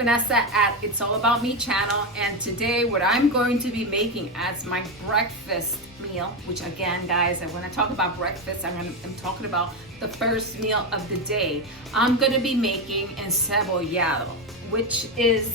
Vanessa at It's All About Me channel, and today what I'm going to be making as my breakfast meal, which again guys, when I talk about breakfast, I'm talking about the first meal of the day. I'm going to be making Encebollao, which is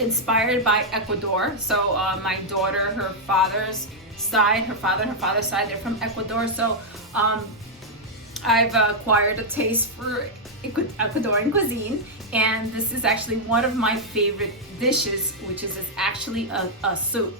inspired by Ecuador. So my daughter, her father's side, they're from Ecuador. So I've acquired a taste for Ecuadorian cuisine, and this is actually one of my favorite dishes, which is actually a soup.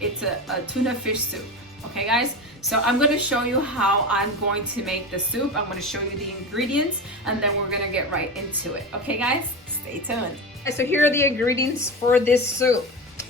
It's a tuna fish soup. Okay guys, so I'm going to show you how I'm going to make the soup. I'm going to show you the ingredients, and then we're going to get right into it. Okay guys, stay tuned. So here are the ingredients for this soup.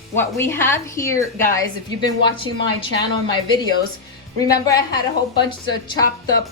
What we have here, guys, if you've been watching my channel and my videos, remember I had a whole bunch of chopped up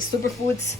superfoods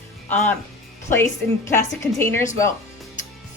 placed in plastic containers. Well,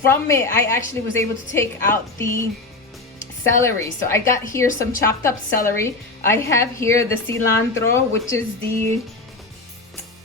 from it, I actually was able to take out the celery. So I got here some chopped up celery. I have here the cilantro, which is the,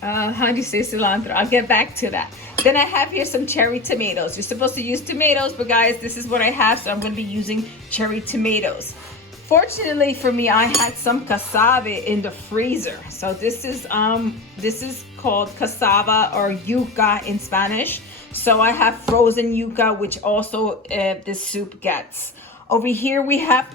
how do you say cilantro? I'll get back to that. Then I have here some cherry tomatoes. You're supposed to use tomatoes, but guys, this is what I have, so I'm going to be using cherry tomatoes. Fortunately for me, I had some cassava in the freezer. So this is called cassava or yuca in Spanish. So I have frozen yuca, which also this soup gets. Over here we have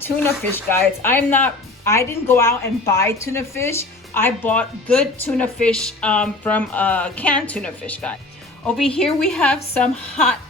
tuna fish, guys. I didn't go out and buy tuna fish. I bought good tuna fish from canned tuna fish, guys. Over here we have some hot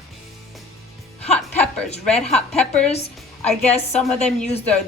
peppers, red hot peppers. I guess some of them use the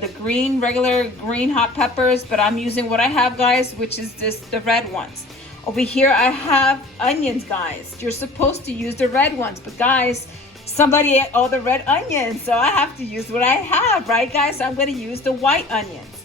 regular green hot peppers, but I'm using what I have, guys, which is the red ones. Over here I have onions, guys. You're supposed to use the red ones, but guys, somebody ate all the red onions, so I have to use what I have, right guys? So I'm gonna use the white onions.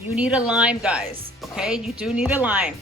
You need a lime, guys, okay? You do need a lime.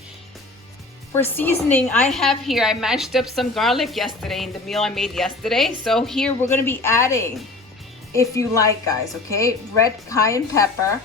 For seasoning, I have here, I mashed up some garlic yesterday in the meal I made yesterday. So here we're gonna be adding, if you like, guys, okay, red cayenne pepper,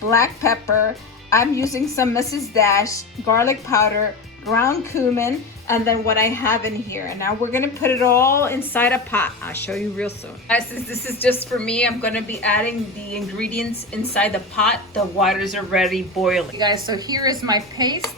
black pepper. I'm using some Mrs. Dash garlic powder, ground cumin, and then what I have in here. And now we're gonna put it all inside a pot. I'll show you real soon. Guys, this is just for me. I'm gonna be adding the ingredients inside the pot. The waters are already boiling. Okay, guys, so here is my paste.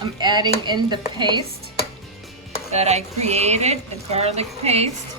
I'm adding in the paste that I created, the garlic paste.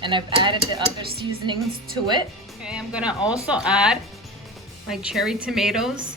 And I've added the other seasonings to it. Okay, I'm gonna also add my cherry tomatoes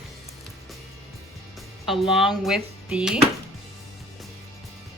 along with the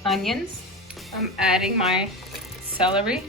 onions. I'm adding my celery,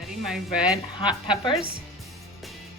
adding my red hot peppers,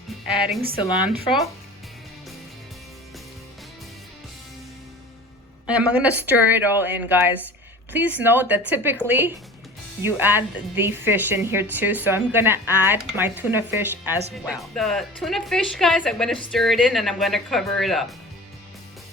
I'm adding cilantro. And I'm gonna stir it all in, guys. Please note that typically you add the fish in here too, so I'm gonna add my tuna fish as well. The tuna fish, guys, I'm gonna stir it in and I'm gonna cover it up.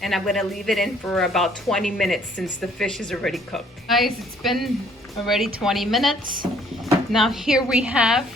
And I'm gonna leave it in for about 20 minutes since the fish is already cooked. Guys, it's been already 20 minutes. Now here we have,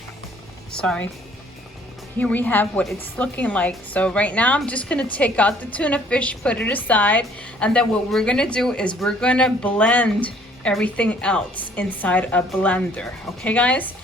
here we have what it's looking like. So right now I'm just gonna take out the tuna fish, put it aside, and then what we're gonna do is we're gonna blend everything else inside a blender. Okay guys,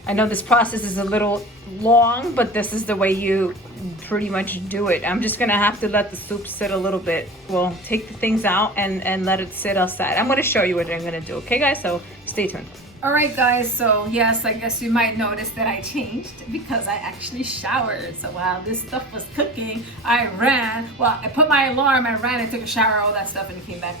I know this process is a little long, but this is the way you pretty much do it. I'm just gonna have to let the soup sit a little bit. Well, take the things out and let it sit outside. I'm gonna show you what I'm gonna do. Okay guys, so stay tuned. All right guys, so yes, I guess you might notice that I changed because I actually showered. So while this stuff was cooking, I ran. Well, I put my alarm, I ran and took a shower, all that stuff, and came back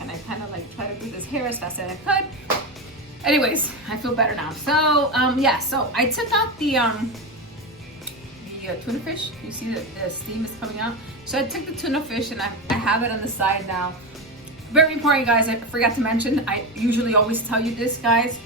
and I kind of like tried to do this hair as fast as I could. Anyways, I feel better now. So yeah, so I took out the tuna fish. You see that the steam is coming out. So I took the tuna fish and I have it on the side now. Very important, guys. I forgot to mention. I usually always tell you this, guys.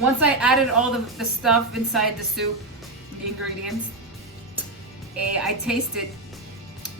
Once I added all the stuff inside the soup, the ingredients, I tasted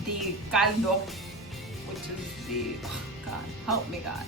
the caldo, which is the, oh God, help me God.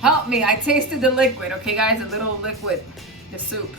Help me, I tasted the liquid, okay guys, a little liquid, the soup.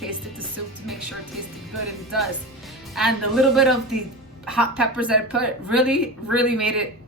Tasted the soup to make sure it tasted good, and it does. And the little bit of the hot peppers that I put really made it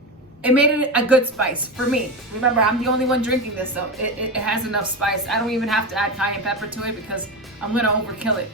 it made it a good spice for me. Remember, I'm the only one drinking this, so it has enough spice. I don't even have to add cayenne pepper to it because I'm gonna overkill it.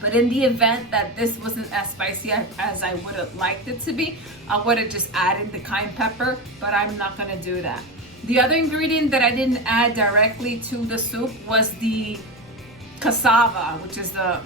But in the event that this wasn't as spicy as I would have liked it to be, I would have just added the cayenne pepper, but I'm not gonna do that. The other ingredient that I didn't add directly to the soup was the cassava, which is the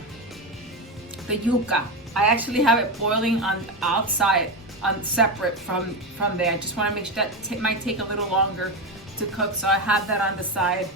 yuca. I actually have it boiling on the outside, separate from there. I just want to make sure that might take a little longer to cook, so I have that on the side.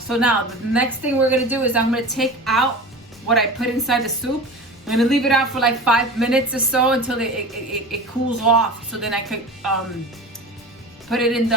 So now the next thing we're gonna do is I'm gonna take out what I put inside the soup. I'm gonna leave it out for like 5 minutes or so until it cools off, so then I can put it in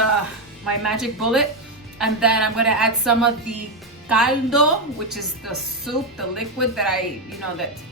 my magic bullet, and then I'm gonna add some of the caldo, which is the soup, the liquid that I,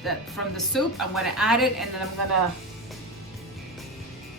that from the soup. I'm gonna add it, and then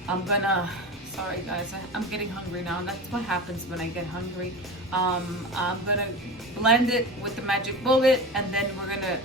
I'm gonna, sorry guys, I'm getting hungry now. That's what happens when I get hungry. I'm gonna blend it with the magic bullet, and then we're gonna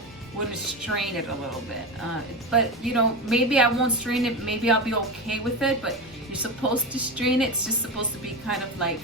strain it a little bit. But maybe I won't strain it. Maybe I'll be okay with it. But you're supposed to strain it. It's just supposed to be kind of like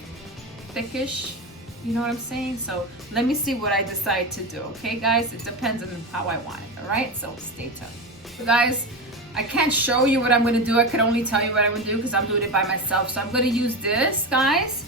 thickish. You know what I'm saying? So let me see what I decide to do. Okay, guys? It depends on how I want it. All right? So stay tuned. So guys, I can't show you what I'm going to do. I can only tell you what I'm going to do because I'm doing it by myself. So I'm going to use this, guys.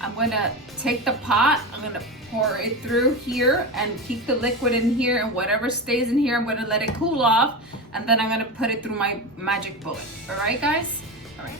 I'm going to take the pot. I'm going to pour it through here and keep the liquid in here, and whatever stays in here, I'm going to let it cool off, and then I'm going to put it through my magic bullet. All right, guys? All right.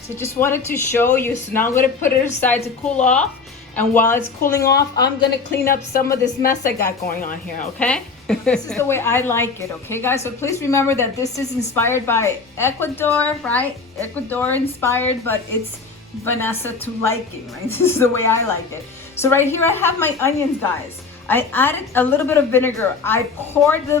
So just wanted to show you. So now I'm going to put it aside to cool off. And while it's cooling off, I'm gonna clean up some of this mess I got going on here, okay? This is the way I like it, okay guys? So please remember that this is inspired by Ecuador, right? Ecuador inspired, but it's Vanessa to liking, right? This is the way I like it. So right here I have my onions, guys. I added a little bit of vinegar. I poured the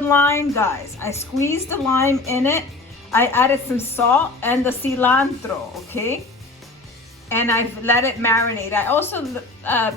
lime, guys. I squeezed the lime in it. I added some salt and the cilantro, okay? And I've let it marinate. I also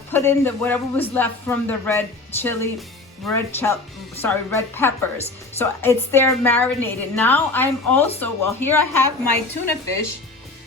put in whatever was left from the red peppers. So it's there marinated. Now I'm also, well, here I have my tuna fish.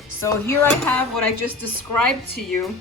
So here I have what I just described to you.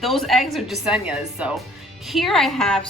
Those eggs are Yesenia's. So here I have,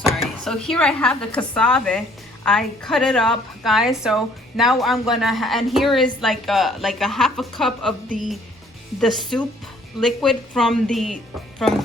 here I have the cassave. I cut it up, guys. So now I'm gonna, and here is like a half a cup of the soup liquid from the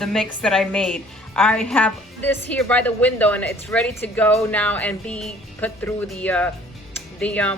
mix that I made. I have this here by the window, and it's ready to go now and be put through the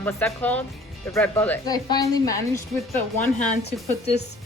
what's that called? The red bullet. I finally managed with the one hand to put this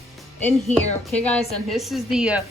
in here, okay guys? And this is the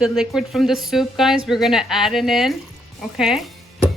liquid from the soup, guys. We're gonna add it in, okay?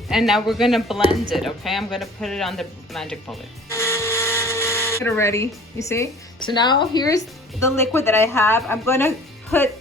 And now we're gonna blend it, okay? I'm gonna put it on the magic bullet. It already, you see? So now here's the liquid that I have. I'm gonna put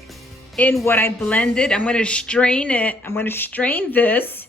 in what I blended. I'm gonna strain it. I'm gonna strain this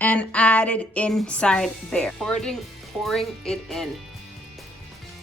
and add it inside there. Pouring it in.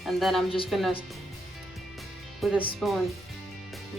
And then I'm just gonna, with a spoon,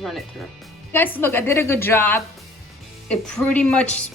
run it through. Guys, look, I did a good job. It pretty much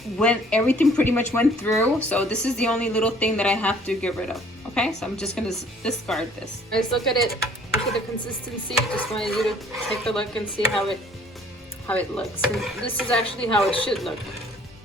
everything pretty much went through. So this is the only little thing that I have to get rid of. Okay, so I'm just gonna discard this. Guys, look at it. Look at the consistency. Just wanted you to take a look and see how it looks. And this is actually how it should look.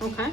Okay.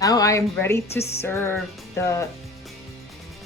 Now I am ready to serve the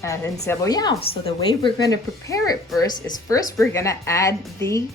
Encebollao. So the way we're gonna prepare it first we're gonna add the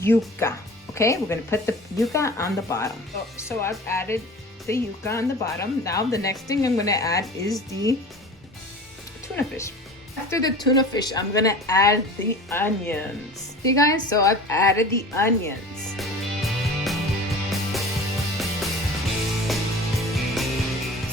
yuca. Okay, we're gonna put the yuca on the bottom. So I've added the yuca on the bottom. Now the next thing I'm gonna add is the tuna fish. After the tuna fish, I'm gonna add the onions. See guys, so I've added the onions.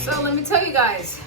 So let me tell you guys,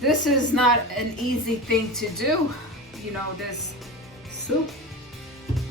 this is not an easy thing to do. This soup.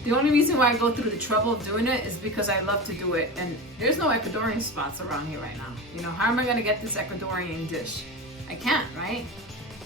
The only reason why I go through the trouble of doing it is because I love to do it, and there's no Ecuadorian spots around here right now. How am I gonna get this Ecuadorian dish? I can't, right?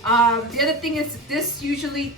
The other thing is it's usually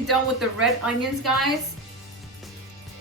done with the red onions, guys.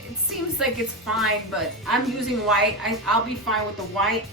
It seems like it's fine, but I'm using white. I'll be fine with the white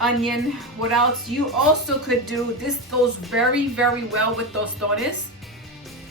onion. What else? You also could do, this goes very, very well with tostones.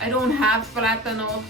I don't have plátano,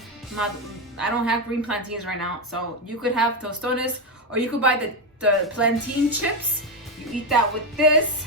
I don't have green plantains right now. So you could have tostones, or you could buy the plantain chips. You eat that with this.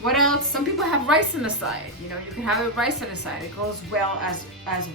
What else? Some people have rice on the side. You know, you can have rice on the side. It goes well as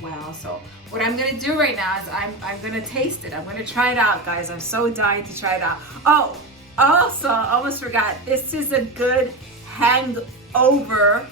well. So what I'm gonna do right now is I'm gonna taste it. I'm gonna try it out, guys. I'm so dying to try it out. Oh, also, I almost forgot. This is a good hangover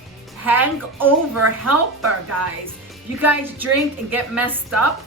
helper, guys. You guys drink and get messed up,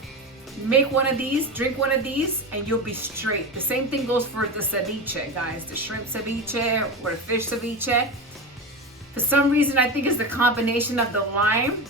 make one of these, drink one of these, and you'll be straight. The same thing goes for the ceviche, guys. The shrimp ceviche or the fish ceviche. For some reason, I think it's the combination of the lime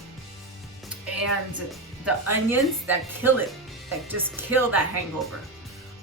and the onions that kill it, that just kill that hangover.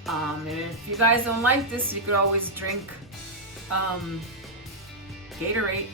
And if you guys don't like this, you could always drink Gatorade.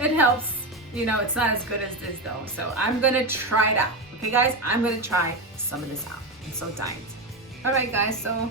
It helps. You know, it's not as good as this though. So I'm gonna try it out. Okay, guys, I'm gonna try some of this out. I'm so dying. All right, guys. So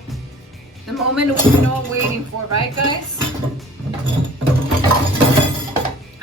the moment we've been all waiting for, right, guys?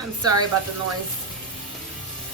I'm sorry about the noise.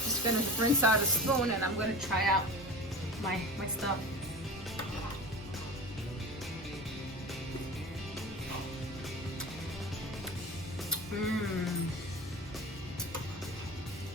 Just gonna rinse out a spoon and I'm gonna try out my stuff.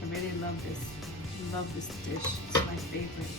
I really love this. I love this dish. It's my favorite.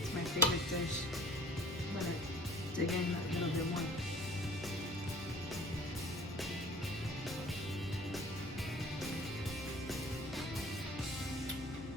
It's my favorite dish. I'm gonna dig in a little bit more.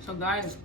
So guys,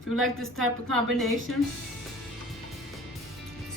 if you like this type of combination,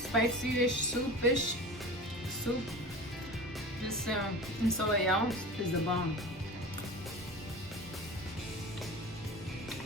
spicy-ish, soup-ish, soup, this Encebollao is the bomb.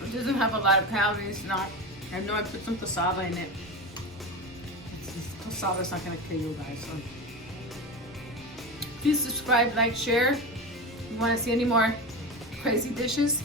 It doesn't have a lot of calories. No, I know I put some cassava in it. Cassava's not gonna kill you guys. So please subscribe, like, share. If you want to see any more crazy dishes?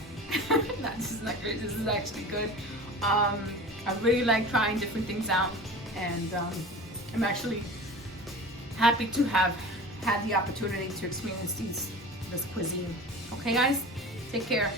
No, this is not crazy. This is actually good. I really like trying different things out, and I'm actually happy to have had the opportunity to experience this cuisine. Okay, guys, take care.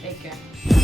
Take care.